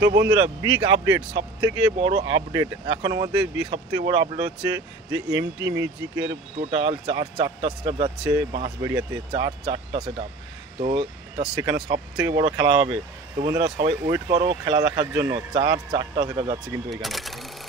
তো বন্ধুরা big update, সবথেকে বড় আপডেট এখন আমাদের সবথেকে বড় আপডেট হচ্ছে যে এমটি মিউজিকের টোটাল চারটা সেটআপ যাচ্ছে বাঁশবেড়িয়াতে, চারটা সেটআপ। তো এটা সেখানে সবথেকে বড় খেলা হবে। তো বন্ধুরা সবাই ওয়েট করো খেলা দেখার জন্য। চারটা সেটআপ যাচ্ছে কিন্তু ওইখানে।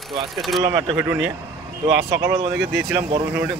তো আজকে চলে এলাম একটা ভিডিও নিয়ে। তো আজ সকালবেলা তোমাদেরকে দিয়েছিলাম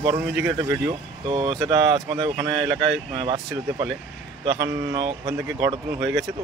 বড় মিউজিকের একটা ভিডিও। তো সেটা আজকে আমাদের ওখানে এলাকায় বাজছিল নেপালে। তো এখন ওখান থেকে ঘরটা তুলন হয়ে গেছে, তো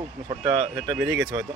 সেটা বেরিয়ে গেছে হয়তো।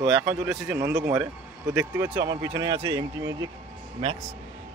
তো এখন চলে এসেছি নন্দকুমারে। তো দেখতে পাচ্ছ আমার পিছনে আছে এমটি মিউজিক ম্যাক্স।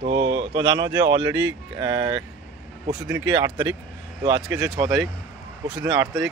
তো তোমরা জানো যে অলরেডি পরশু দিনকে 8 তারিখ, তো আজকে যে 6 তারিখ, পরশু দিন 8 তারিখ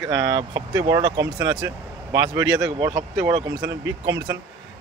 সবথেকে বড় একটা কম্পিটিশান আছে বাঁশবেড়িয়াতে। সবথেকে বড় কম্পিটিশান, বিগ কম্পিটিশান।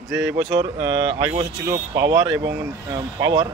যে এবছর আগের বছর ছিল পাওয়ার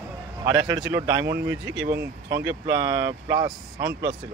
আর এক সাইডে ছিল ডায়মন্ড মিউজিক এবং সঙ্গে সাউন্ড প্লাস ছিল।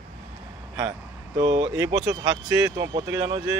হ্যাঁ, তো এই বছর থাকছে তোমার প্রত্যেকে জানো যে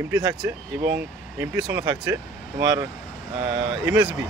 এমটি থাকছে এবং এমটির সঙ্গে থাকছে তোমার এমএসবি।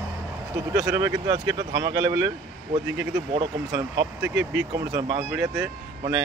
তো দুটো সেটআপে কিন্তু আজকে একটা ধামাকা লেভেলের ওই দিনকে কিন্তু বড় কম্পিটিশান, সব থেকে বিগ কম্পিটিশান বাঁশবেড়িয়াতে। মানে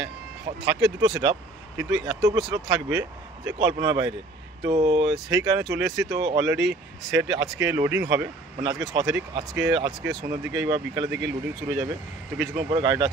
থাকে দুটো সেটআপ, কিন্তু এতগুলো সেটআপ থাকবে যে কল্পনার বাইরে। তো সেই কারণে চলে এসেছি। তো অলরেডি সেট আজকে লোডিং হবে, মানে আজকে 6 তারিখ, আজকে সন্ধ্যার দিকেই বা বিকালের দিকে লোডিং শুরু হয়ে যাবে। তো কিছুক্ষণ পরে গাড়িটা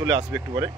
চলে আসবে একটু পরে।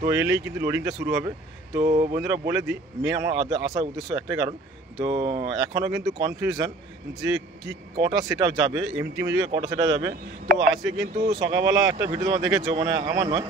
তো এলেই কিন্তু লোডিংটা শুরু হবে। তো বন্ধুরা বলে দিই, মেন আমার আসার উদ্দেশ্য একটাই কারণ। তো এখনও কিন্তু কনফিউশন যে কটা সেটআপ যাবে, এমটি মিউজিকে কটা সেটআপ যাবে। তো আজকে কিন্তু সকালবেলা একটা ভিডিও তোমরা দেখেছো, মানে আমার নয়,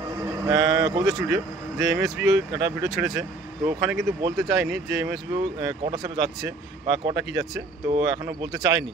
কবিতা স্টুডিও, যে এমএসবিও একটা ভিডিও ছেড়েছে। তো ওখানে কিন্তু বলতে চায়নি যে এমএসবিও কটা সেটআপ যাচ্ছে বা কটা কী যাচ্ছে। তো এখনও বলতে চায়নি,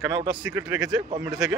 কেন ওটা সিক্রেট রেখেছে কমিটি থেকে।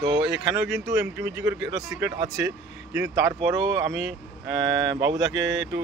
তো এখানেও কিন্তু এমটি মিউজিকের একটা সিক্রেট আছে, কিন্তু তারপরেও আমি বাবুদাকে একটু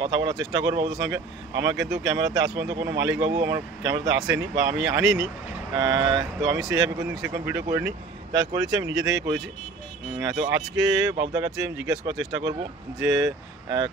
কথা বলার চেষ্টা করবো বাবুদার সঙ্গে। আমার কিন্তু ক্যামেরাতে আজ পর্যন্ত কোনো মালিকবাবু আমার ক্যামেরাতে আসেনি বা আমি আনিনি। তো আমি সেইভাবে কোনো সেরকম ভিডিও করিনি, যা করেছি আমি নিজে থেকে করেছি। তো আজকে বাবুদার কাছে আমি জিজ্ঞেস করার চেষ্টা করব যে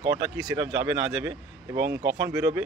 কটা কী সেটআপ যাবে না যাবে এবং কখন বেরোবে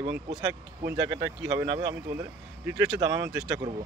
এবং কোথায় কোন জায়গাটা কী হবে না হবে, আমি তোমাদের ডিটেলসটা জানানোর চেষ্টা করব।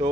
তো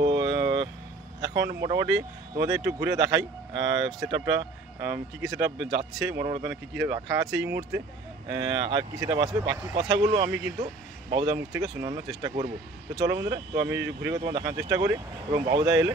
এখন মোটামুটি তোমাদের একটু ঘুরে দেখাই সেটআপটা কী সেটআপ যাচ্ছে, মোটামুটি কী রাখা আছে এই মুহূর্তে, আর কী সেটআপ আসবে। বাকি কথাগুলো আমি কিন্তু বাবুদার মুখ থেকে শোনানোর চেষ্টা করব। তো চলো বন্ধুরা, তো আমি ঘুরে তোমার দেখানোর চেষ্টা করি এবং বাবুদা এলে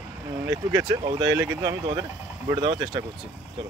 একটু গেছে, বাবুদা এলে কিন্তু আমি তোমাদের ভিডিও দেওয়ার চেষ্টা করছি। চলো।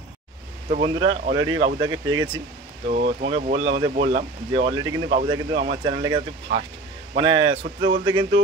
তো বন্ধুরা অলরেডি বাবুদাকে পেয়ে গেছি। তো তোমাকে বললাম যে অলরেডি কিন্তু বাবুদা কিন্তু আমার চ্যানেলে কিন্তু ফার্স্ট, মানে সত্যি বলতে কিন্তু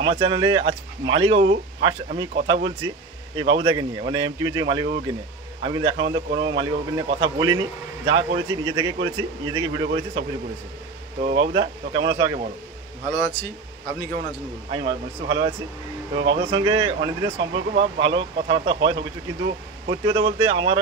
আমার চ্যানেলে আজ মালিকবাবু ফার্স্ট আমি কথা বলছি এই বাবুদাকে নিয়ে, মানে এমটি মিউজিক মালিকবাবুকে নিয়ে। আমি কিন্তু এখন আমাদের কোনো মালিকবাবুকে নিয়ে কথা বলিনি, যা করেছি নিজে থেকেই করেছি, নিজে থেকে ভিডিও করেছি, সব কিছু করেছি। তো বাবুদা, তো কেমন আছো আগে বলো। ভালো আছি, আপনি কেমন আছেন বলুন। আমি নিশ্চয়ই ভালো আছি। তো বাবুদার সঙ্গে অনেক দিনের সম্পর্ক বা ভালো কথাবার্তা হয় সব কিছু, কিন্তু সত্যি কথা বলতে আমার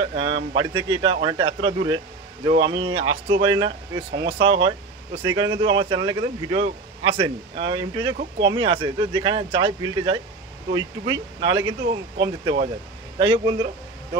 বাড়ি থেকে এটা অনেকটা এতটা দূরে যে আমি আসতেও পারি না, সমস্যাও হয়। তো সেই কারণে কিন্তু আমার চ্যানেলে কিন্তু ভিডিও আসেনি, এমটি মিউজিক খুব কমই আসে। তো যেখানে যাই ফিল্ডে যাই তো এইটুকুই, নাহলে কিন্তু কম দেখতে পাওয়া যায়। যাই হোক বন্ধুরা, তো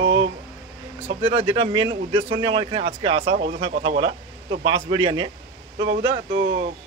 সবথেকে যেটা মেন উদ্দেশ্য নিয়ে আমার এখানে আজকে আসা, বাবুদার সঙ্গে কথা বলা, তো বাঁশবেড়িয়া নিয়ে। তো বাবুদা, তো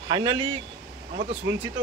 ফাইনালি আমরা তো শুনছি তো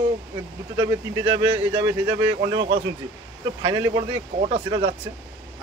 2টো যাবে, 3টে যাবে, এ যাবে সে যাবে, অনেক কথা শুনছি। তো ফাইনালি পরে থেকে কটা সেটআপ যাচ্ছে?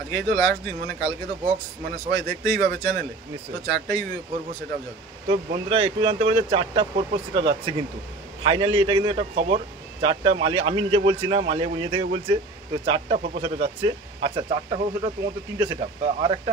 আজকেই তো লাস্ট দিন, মানে কালকে তো বক্স মানে সবাই দেখতেই পাবে চ্যানেলে, নিশ্চয়ই। তো 4টাই 4/4 সেটআপ যাবে। তো বন্ধুরা একটু জানতে পারি যে 4টা 4/4 সেটআপ যাচ্ছে কিন্তু ফাইনালি, এটা কিন্তু একটা খবর। 4টা মালিক, আমি নিজে বলছি না, মালিক নিজে থেকে বলছে। তো 4টা 4/4 সেটআপ যাচ্ছে। আচ্ছা, 4টা 4/4 সেটআপ, তোমার তো 3টে সেটআপ, আর একটা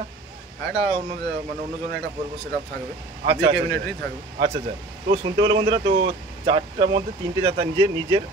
অন্যজনের একটা 4/4 সেটআপ থাকবে, আচ্ছা ক্যাবিনেটই থাকবে। আচ্ছা। তো শুনতে পেলে বন্ধুরা, তো 4টার মধ্যে 3টে যাতা নিজের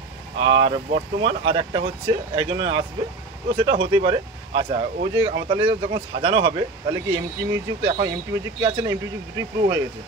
আর বর্তমান, আর একটা হচ্ছে একজনের আসবে, তো সেটা হতেই পারে। আচ্ছা, ওই যে তাহলে যখন সাজানো হবে তাহলে কি এমটি মিউজিক, তো এখন এমটি মিউজিক কি আছে না এমটি মিউজিক দুটোই প্রো হয়ে গেছে?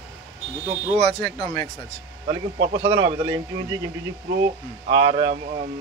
দুটো প্রো আছে, একটা ম্যাক্স আছে। তাহলে কি পরপর সাজানো হবে? তাহলে এমটি মিউজিক প্রো আর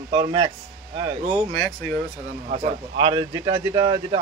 তারপর ম্যাক্স, হ্যাঁ প্রো ম্যাক্স এইভাবে সাজানো হবে। আচ্ছা, আর যেটা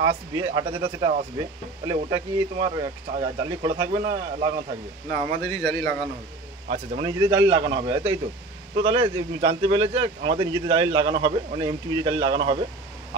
আসবে, সেটা আসবে, তাহলে ওটা কি তোমার জালি খোলা থাকবে না লাগানো থাকবে? না, আমাদেরই জালি লাগানো হবে। আচ্ছা, যেমন নিজেদের জালি লাগানো হবে, তাই তো? তো তাহলে জানতে পেরে যে আমাদের নিজেদের জালি লাগানো হবে, মানে এমটি মিউজিক জালি লাগানো হবে।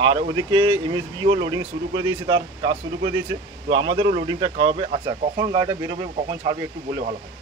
আর ওদিকে এমএসবিও লোডিং শুরু করে দিয়েছে, তার কাজ শুরু করে দিয়েছে। তো আমাদেরও লোডিংটা খাওয়াবে। আচ্ছা, কখন গাড়িটা বেরোবে, কখন ছাড়বে একটু বলে ভালো হয়।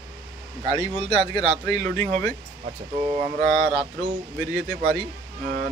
গাড়ি বলতে আজকে রাত্রেই লোডিং হবে। আচ্ছা, তো আমরা রাত্রেও বেরিয়ে যেতে পারি,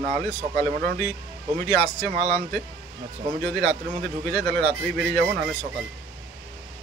নাহলে সকালে। মোটামুটি কমিটি আসছে মাল আনতে। আচ্ছা কমিটি যদি রাত্রের মধ্যে ঢুকে যায় তাহলে রাত্রেই বেরিয়ে যাবো, নাহলে সকালে।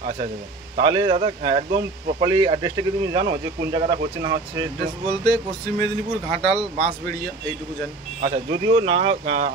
আচ্ছা আচ্ছা, তাহলে দাদা একদম প্রপারলি অ্যাড্রেসটা কি তুমি জানো যে কোন জায়গাটা হচ্ছে না হচ্ছে? অ্যাড্রেস বলতে পশ্চিম মেদিনীপুর ঘাটাল বাঁশবেড়িয়া এইটুকু জানি। আচ্ছা, যদিও না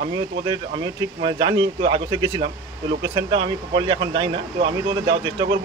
আমিও ঠিক মানে জানি, তো আগে থেকে গেছিলাম, তো লোকেশনটা আমি প্রপারলি এখন জানি না, তো আমি তোমাদের যাওয়ার চেষ্টা করব।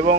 এবং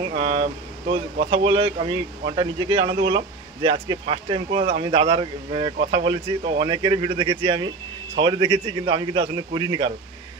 তো কথা বলে আমি অনেকটা নিজেকেই আনন্দ করলাম যে আজকে ফার্স্ট টাইম কোনো আমি দাদার কথা বলেছি। তো অনেকেরই ভিডিও দেখেছি, আমি সবারই দেখেছি, কিন্তু আমি কিন্তু আসলে করিনি কারো।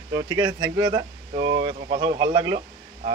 তো ঠিক আছে, থ্যাংক ইউ দাদা। তো তোমার কথা বলে ভালো লাগলো।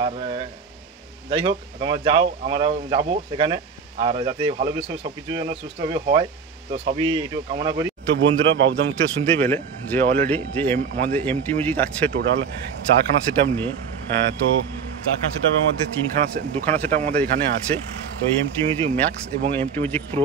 আর যাই হোক, তোমরা যাও, আমরাও যাবো সেখানে, আর যাতে ভালো কিছু সব কিছু যেন সুস্থভাবে হয়, তো সবই একটু কামনা করি। তো বন্ধুরা, বাবুদা মুখ থেকে শুনতে পেলে যে অলরেডি যে আমাদের এমটি মিউজিক যাচ্ছে টোটাল 4খানা সেট আপ নিয়ে। তো 4খানা সেট আপের মধ্যে 2খানা সেট আপ আমাদের এখানে আছে। তো এমটি মিউজিক ম্যাক্স এবং এমটি মিউজিক প্রো।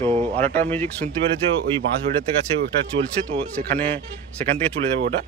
তো আরেকটা মিউজিক শুনতে পেলে যে ওই বাঁশবেড়িয়াতে কাছে ওটা চলছে, তো সেখান থেকে চলে যাবে ওটা।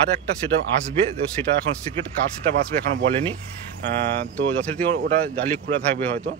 আর একটা সেট আপ আসবে, তো সেটা এখন সিক্রেট, কার সেট আপ আসবে এখনও বলেনি। তো যথারীতি ওটা জালি খোলা থাকবে, হয়তো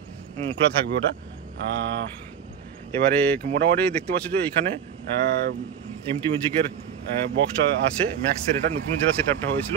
খোলা থাকবে ওটা। এবারে মোটামুটি দেখতে পাচ্ছ যে এখানে এমটি মিউজিকের বক্সটা আছে ম্যাক্সের, এটা নতুন যেটা সেট আপটা হয়েছিল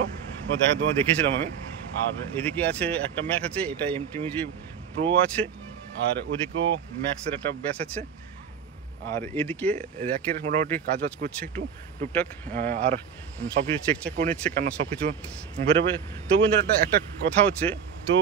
তোমার দেখেছিলাম আমি। আর এদিকে আছে একটা ম্যাক্স আছে, এটা এমটি মিউজিক প্রো আছে। আর ওদিকেও ম্যাক্সের একটা ব্যাস আছে। আর এদিকে র্যাকের মোটামুটি কাজবাজ করছে একটু টুকটাক, আর সব কিছু চেক করে নিচ্ছে, কেন সব কিছু বেরোবে। তো বন্ধুরা, একটা কথা হচ্ছে, তো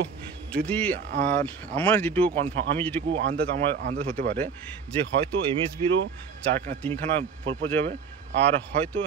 যদি আর আমার যেটুকু আমি যেটুকু আমার আন্দাজ হতে পারে যে হয়তো এমএসবিরও 3খানা পরপর যাবে, আর হয়তো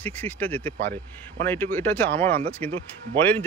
6-6টা যেতে পারে, মানে এটা হচ্ছে আমার আন্দাজ, কিন্তু বলেনি,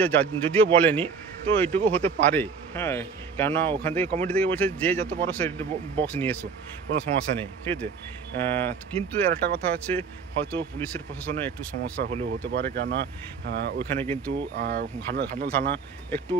যদিও বলেনি, তো এইটুকু হতে পারে। হ্যাঁ, কেননা ওখান থেকে কমিটি থেকে বলছে যে যত পারো সে বক্স নিয়ে এসো, কোনো সমস্যা নেই, ঠিক আছে। কিন্তু আর একটা কথা হচ্ছে, হয়তো পুলিশের প্রশাসনের একটু সমস্যা হলেও হতে পারে, কেননা ওইখানে কিন্তু ঘাটাল থানা একটু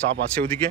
চাপ আছে ওদিকে।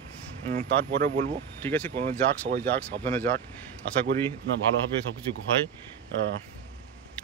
তারপরে বলবো ঠিক আছে, কোনো যাক, সবাই যাক, সাবধানে যাক, আশা করি ভালোভাবে সব কিছু হয়।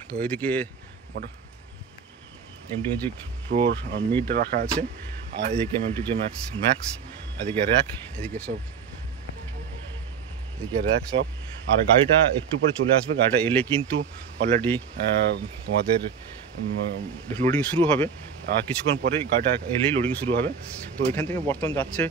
তো এইদিকে এমটি মিউজিক প্রোর মিড রাখা আছে, আর এদিকে এমটি ম্যাক্স, এদিকে এদিকে র্যাক সব। আর গাড়িটা একটু পরে চলে আসবে, গাড়িটা এলে কিন্তু অলরেডি তোমাদের লোডিং শুরু হবে। আর কিছুক্ষণ পরে গাড়িটা এলেই লোডিং শুরু হবে। তো এখান থেকে বর্তমান যাচ্ছে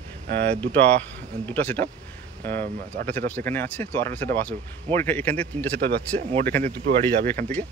দুটা সেট আপ, 8টা সেট আপ সেখানে আছে। তো 8টা সেট আপ আসবে, মোট এখান থেকে 3টে সেট আপ যাচ্ছে, মোট এখান থেকে 2টো গাড়ি যাবে এখান থেকে।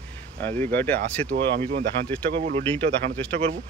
যদি গাড়িটা আসে তো আমি তোমার দেখানোর চেষ্টা করবো, লোডিংটাও দেখানোর চেষ্টা করবো।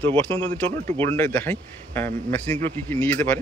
তো বর্তমান তোমাদের চলো একটু গোডাউনটা দেখাই, মেশিনগুলো কী কী নিয়ে যেতে পারে।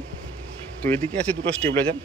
তো এদিকে আছে 2টো স্টেবিলাইজার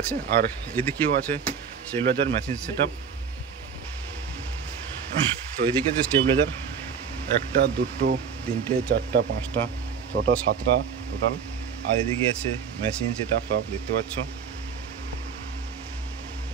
আছে, আর এদিকেও আছে স্টেবিলাইজার মেশিন সেট আপ। তো এদিকে যে স্টেবিলাইজার 1টা 2টো 3টে 4টা 5টা 6টা 7টা টোটাল। আর এদিকে আছে মেশিন সেট আপ, সব দেখতে পাচ্ছ,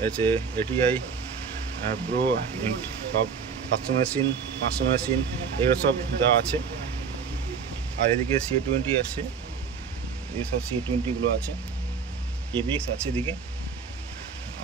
আছে এটিআই প্রো সব 700 মেশিন 500 মেশিন এগুলো সব যা আছে। আর এদিকে C20 আছে, এই সব C20গুলো আছে, কেবিএক্স আছে এদিকে।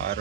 আর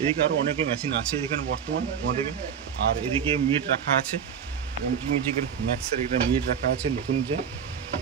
এদিকে আরও অনেকগুলো মেশিন আছে এখানে বর্তমান আমাদেরকে। আর এদিকে মিট রাখা আছে, এমটি মিউজিকের ম্যাক্সের একটা মিট রাখা আছে, নতুন যে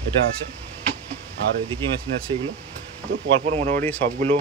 এটা আছে। আর এদিকে মেশিন আছে এগুলো। তো পরপর মোটামুটি সবগুলো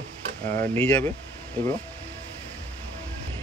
নিয়ে যাবে এগুলো।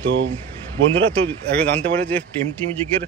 তো বন্ধুরা, তো একজন জানতে পারে যে এমটি মিউজিকের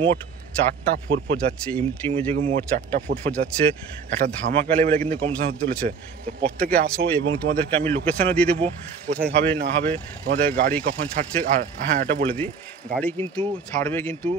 মোট 4টা 4-4 যাচ্ছে, এমটি মিউজিকে মোট 4টা 4-4 যাচ্ছে, একটা ধামাকা লেভেলে কিন্তু কম্পিটিশন হতে চলেছে। তো প্রত্যেকে আসো, এবং তোমাদেরকে আমি লোকেশানও দিয়ে দেবো কোথায় হবে না হবে, তোমাদের গাড়ি কখন ছাড়ছে। আর হ্যাঁ, এটা বলে দিই, গাড়ি কিন্তু ছাড়বে কিন্তু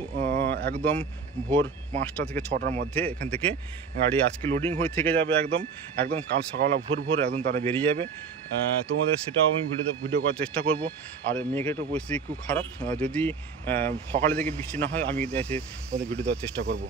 একদম ভোর 5টা থেকে 6টার মধ্যে এখান থেকে গাড়ি আজকে লোডিং হয়ে থেকে যাবে, একদম কাল সকালবেলা ভোর একদম তারা বেরিয়ে যাবে। তোমাদের সেটাও আমি ভিডিও করার চেষ্টা করব। আর মেঘের একটু পরিস্থিতি খুব খারাপ, যদি সকালে থেকে বৃষ্টি না হয় আমি এসে তোমাদের ভিডিও দেওয়ার চেষ্টা করব।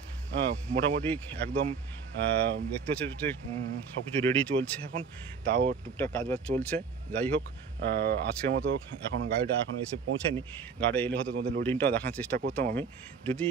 মোটামুটি একদম দেখতে হচ্ছে যে সব কিছু রেডি চলছে এখন, তাও টুকটাক কাজবাজ চলছে। যাই হোক, আজকের মতো এখন গাড়িটা এখনও এসে পৌঁছায়নি, গাড়ি এলে হয়তো তোমাদের লোডিংটাও দেখার চেষ্টা করতাম আমি। যদি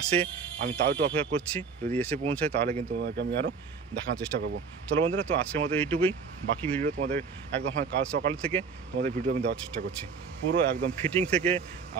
আসে আমি তাও একটু অপেক্ষা করছি, যদি এসে পৌঁছায় তাহলে কিন্তু তোমাদেরকে আমি আরও দেখানোর চেষ্টা করবো। চলো বন্ধুরা, তো আজকের মতো এইটুকুই, বাকি ভিডিও তোমাদের একদম হয় কাল সকাল থেকে তোমাদের ভিডিও আমি দেওয়ার চেষ্টা করছি, পুরো একদম ফিটিং থেকে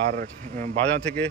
আর বাজার থেকে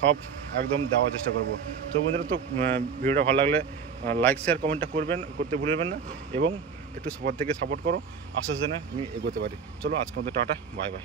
সব একদম দেওয়ার চেষ্টা করব। তো বন্ধুরা, তো ভিডিওটা ভালো লাগলে লাইক শেয়ার কমেন্টটা করতে ভুলবেন না, এবং একটু সবার থেকে সাপোর্ট করো, আস্তে আস্তে আমি এগোতে পারি। চলো আজকের মতো টাটা, বাই বাই।